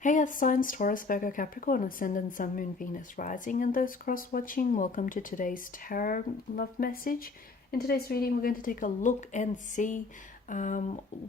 Hey Earth signs, Taurus, Virgo, Capricorn, Ascendant, Sun, Moon, Venus, Rising, and those cross-watching, welcome to today's tarot love message. In today's reading, we're going to take a look and see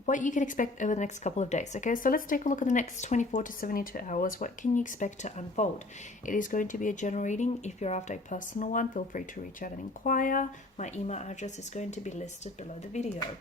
what you can expect over the next couple of days. Okay, so let's take a look at the next 24 to 72 hours. What can you expect to unfold? It is going to be a general reading. If you're after a personal one, feel free to reach out and inquire. My email address is going to be listed below the video.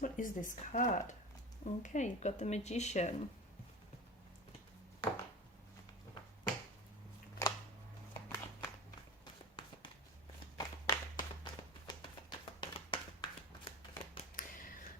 What is this card? Okay, you've got the Magician.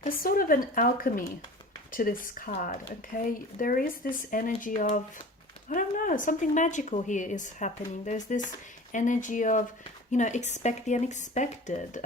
There's sort of an alchemy to this card, okay? There is this energy of, I don't know, something magical here is happening. There's this energy of, you know, expect the unexpected.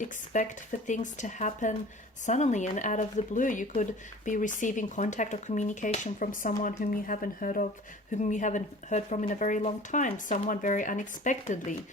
Expect for things to happen suddenly and out of the blue. You could be receiving contact or communication from someone whom you haven't heard of, whom you haven't heard from in a very long time, someone very unexpectedly.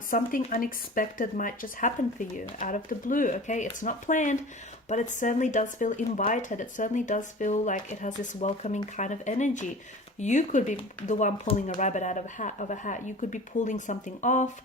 Something unexpected might just happen for you out of the blue, okay? It's not planned, but it certainly does feel invited. It certainly does feel like it has this welcoming kind of energy. You could be the one pulling a rabbit out of a hat. You could be pulling something off.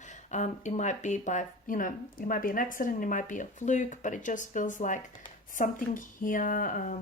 It might be by, you know, it might be an accident. It might be a fluke, but it just feels like something here.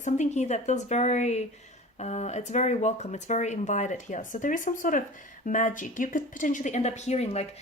Something here that feels very. It's very welcome. It's very invited here. So there is some sort of magic. You could potentially end up hearing like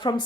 from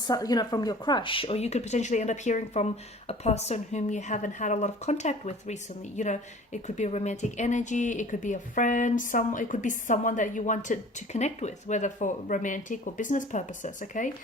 your crush, or you could potentially end up hearing from a person whom you haven't had a lot of contact with recently. You know, it could be a romantic energy. It could be a friend. It could be someone that you wanted to connect with, whether for romantic or business purposes. Okay.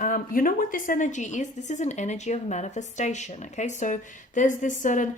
You know what this energy is? This is an energy of manifestation. Okay. So there's a certain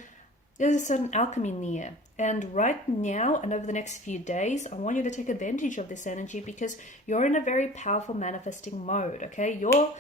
alchemy in the air. And right now and over the next few days, I want you to take advantage of this energy because you're in a very powerful manifesting mode, okay? You're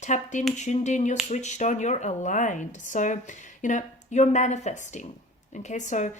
tapped in, tuned in, you're switched on, you're aligned. So, you know, you're manifesting, okay? So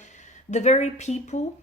the very people,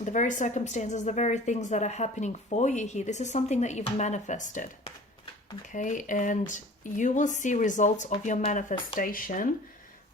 the very circumstances, the very things that are happening for you here, this is something that you've manifested, okay? And you will see results of your manifestation.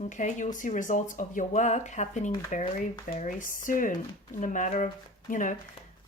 Okay, you will see results of your work happening very, very soon. In a matter of, you know,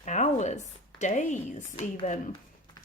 hours, days even.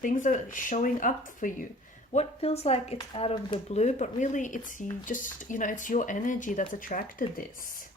Things are showing up for you. What feels like it's out of the blue, but really it's you just, you know, it's your energy that's attracted this.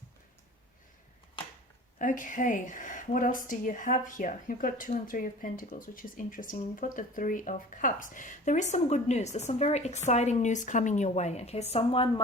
Okay, what else do you have here? You've got 2 and 3 of Pentacles, which is interesting. You've got the 3 of Cups. There is some good news. There's some very exciting news coming your way, okay? Someone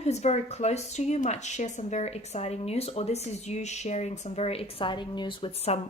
who's very close to you might share some very exciting news, or this is you sharing some very exciting news with some,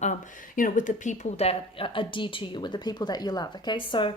with the people that are dear to you, with the people that you love, okay? So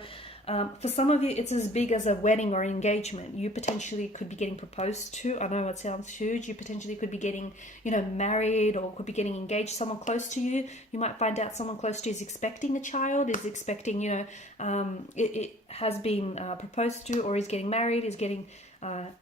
for some of you, it's as big as a wedding or engagement. You potentially could be getting proposed to. I know it sounds huge. You potentially could be getting, you know, married, or could be getting engaged. Someone close to you. You might find out someone close to you is expecting a child, is expecting, you know, it has been proposed to, or is getting married, is getting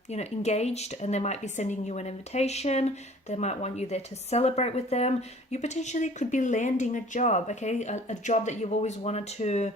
engaged, and they might be sending you an invitation. They might want you there to celebrate with them. You potentially could be landing a job, okay? A job that you've always wanted to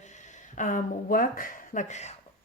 work, like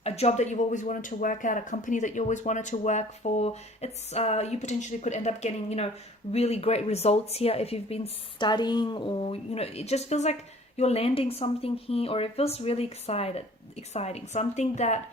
a job that you've always wanted to work at, a company that you always wanted to work for. It's you potentially could end up getting, you know, really great results here if you've been studying, or, you know, it just feels like you're landing something here, or it feels really exciting, something that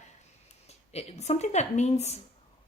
means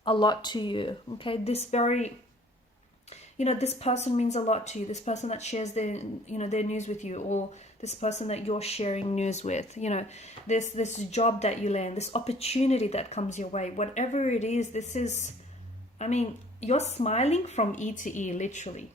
a lot to you, okay? This person means a lot to you. This person that shares their news with you, or this person that you're sharing news with, you know, this job that you land, this opportunity that comes your way, whatever it is, this is, I mean, you're smiling from ear to ear, literally.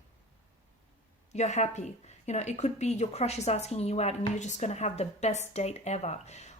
You're happy. You know, it could be your crush is asking you out and you're just going to have the best date ever.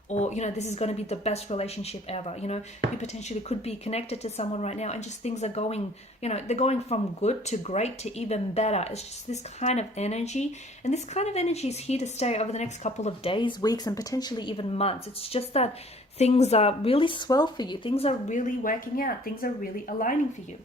Or, you know, this is going to be the best relationship ever. You know, you potentially could be connected to someone right now and just things are going, you know, they're going from good to great to even better. It's just this kind of energy. And this kind of energy is here to stay over the next couple of days, weeks, and potentially even months. It's just that things are really swell for you. Things are really working out. Things are really aligning for you.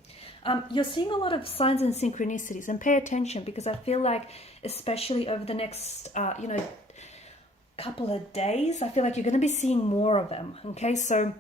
You're seeing a lot of signs and synchronicities, and pay attention, because I feel like, especially over the next, couple of days, I feel like you're going to be seeing more of them. Okay, so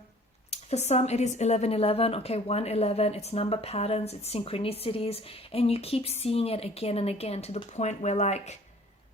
For some, it is 1111, okay, 111, it's number patterns, it's synchronicities, and you keep seeing it again and again to the point where, like,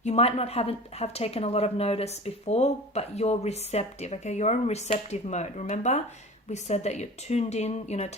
you might not have taken a lot of notice before, but you're receptive, okay? You're in receptive mode. Remember, we said that you're tuned in, you know,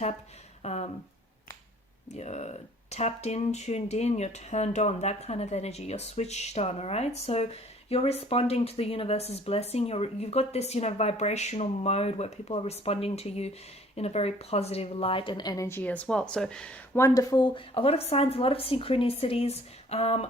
you're tapped in, tuned in, you're turned on, that kind of energy. You're switched on, all right? So you're responding to the universe's blessing. You've got this, you know, vibrational mode where people are responding to you in a very positive light and energy as well. So wonderful. A lot of signs, a lot of synchronicities.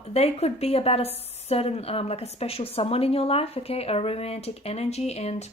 They could be about a certain, like a special someone in your life, okay? A romantic energy. And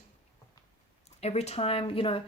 every time, you know,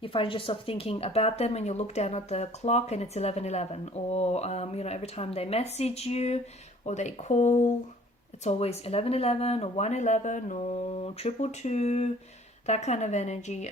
you find yourself thinking about them and you look down at the clock and it's 11:11. Or, you know, every time they message you or they call, it's always 11:11 or 1:11 or 222, that kind of energy.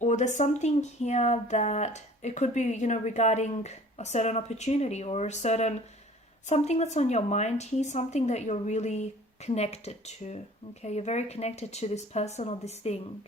Or there's something here that it could be, you know, regarding a certain opportunity or a certain, something that's on your mind here, something that you're really connected to, okay? You're very connected to this person or this thing.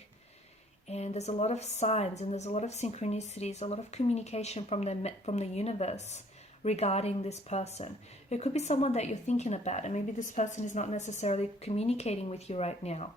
And there's a lot of signs and there's a lot of synchronicities, a lot of communication from the universe regarding this person. It could be someone that you're thinking about, and maybe this person is not necessarily communicating with you right now.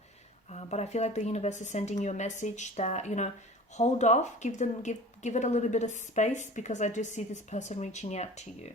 But I feel like the universe is sending you a message that, you know, hold off, give it a little bit of space, because I do see this person reaching out to you.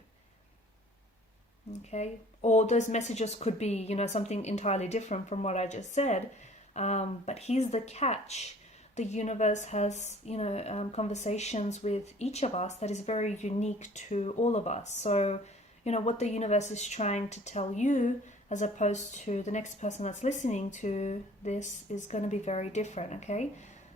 Okay? Or those messages could be, you know, something entirely different from what I just said. But here's the catch. The universe has, you know, conversations with each of us that is very unique to all of us. So, you know, what the universe is trying to tell you as opposed to the next person that's listening to this is going to be very different, okay?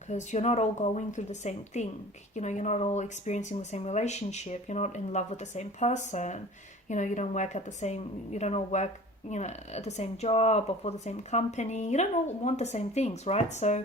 Because you're not all going through the same thing. You know, you're not all experiencing the same relationship. You're not in love with the same person. You know, you don't work at the same, you don't all work, you know, at the same job or for the same company. You don't all want the same things, right? So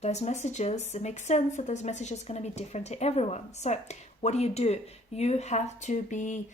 those messages, it makes sense that those messages are going to be different to everyone. So what do? You have to be,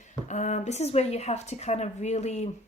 this is where you have to kind of really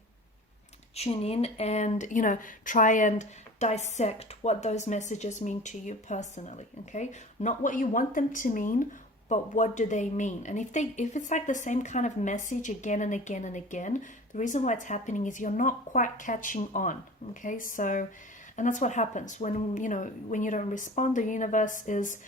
tune in and, you know, try and dissect what those messages mean to you personally, okay? Not what you want them to mean, but what do they mean? And if it's like the same kind of message again and again and again, the reason why it's happening is you're not quite catching on, okay? So, and that's what happens when, you know, when you don't respond. The universe is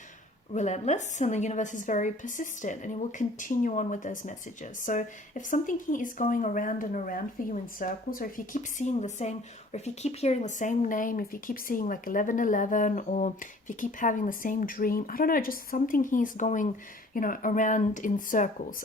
relentless and the universe is very persistent, and it will continue on with those messages. So if something is going around and around for you in circles, or if you keep seeing the same, or if you keep hearing the same name, if you keep seeing like 11:11, or if you keep having the same dream, I don't know, just something is going, you know, around in circles.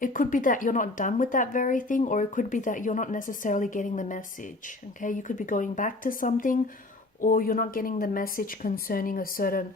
It could be that you're not done with that very thing, or it could be that you're not necessarily getting the message, okay? You could be going back to something, or you're not getting the message concerning a certain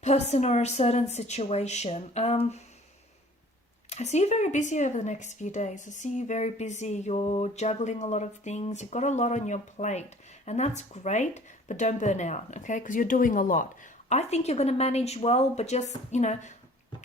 person or a certain situation. I see you very busy over the next few days. I see you very busy. You're juggling a lot of things. You've got a lot on your plate, and that's great, but don't burn out, okay? Because you're doing a lot. I think you're going to manage well, but just, you know,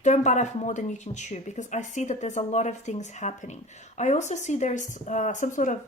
don't bite off more than you can chew, because I see that there's a lot of things happening. I also see there's some sort of,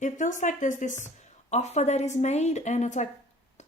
it feels like there's this offer that is made, and it's like,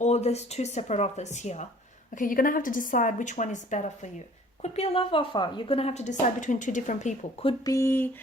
oh, there's two separate offers here. Okay, you're going to have to decide which one is better for you. Could be a love offer. You're going to have to decide between two different people. Could be,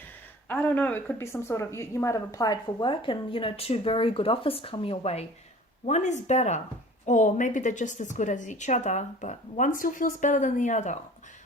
I don't know, it could be some sort of, you might have applied for work and, you know, two very good offers come your way. One is better, or maybe they're just as good as each other, but one still feels better than the other.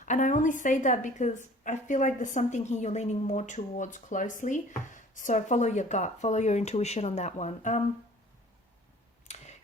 And I only say that because I feel like there's something here you're leaning more towards closely. So follow your gut, follow your intuition on that one.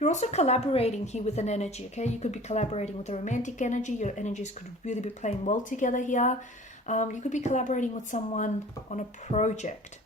You're also collaborating here with an energy, okay? You could be collaborating with a romantic energy. Your energies could really be playing well together here. You could be collaborating with someone on a project.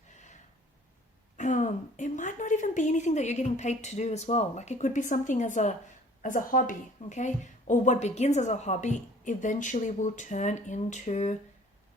It might not even be anything that you're getting paid to do as well. Like, it could be something as a hobby, okay? Or what begins as a hobby eventually will turn into,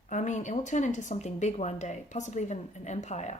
I mean, it will turn into something big one day, possibly even an empire.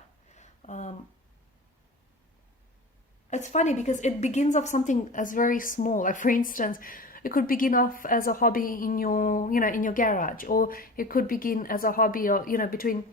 It's funny because it begins off something as very small. Like, for instance, it could begin off as a hobby in your, you know, in your garage, or it could begin as a hobby, or, you know, between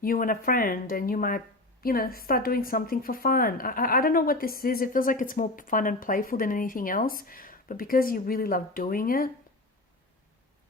you and a friend, and you might, you know, start doing something for fun. I don't know what this is. It feels like it's more fun and playful than anything else, but because you really love doing it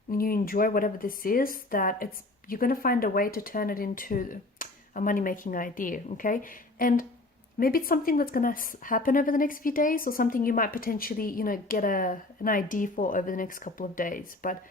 and you enjoy whatever this is, that you're going to find a way to turn it into a money-making idea, okay? And maybe it's something that's going to happen over the next few days, or something you might potentially, you know, get an idea for over the next couple of days. But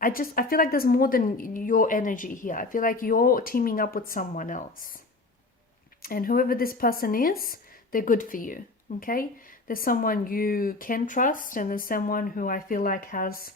I feel like there's more than your energy here. I feel like you're teaming up with someone else. And whoever this person is, they're good for you, okay? There's someone you can trust, and there's someone who I feel like has,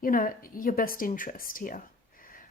you know, your best interest here.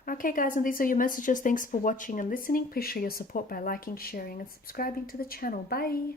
Okay, guys, and these are your messages. Thanks for watching and listening. Please show your support by liking, sharing, and subscribing to the channel. Bye!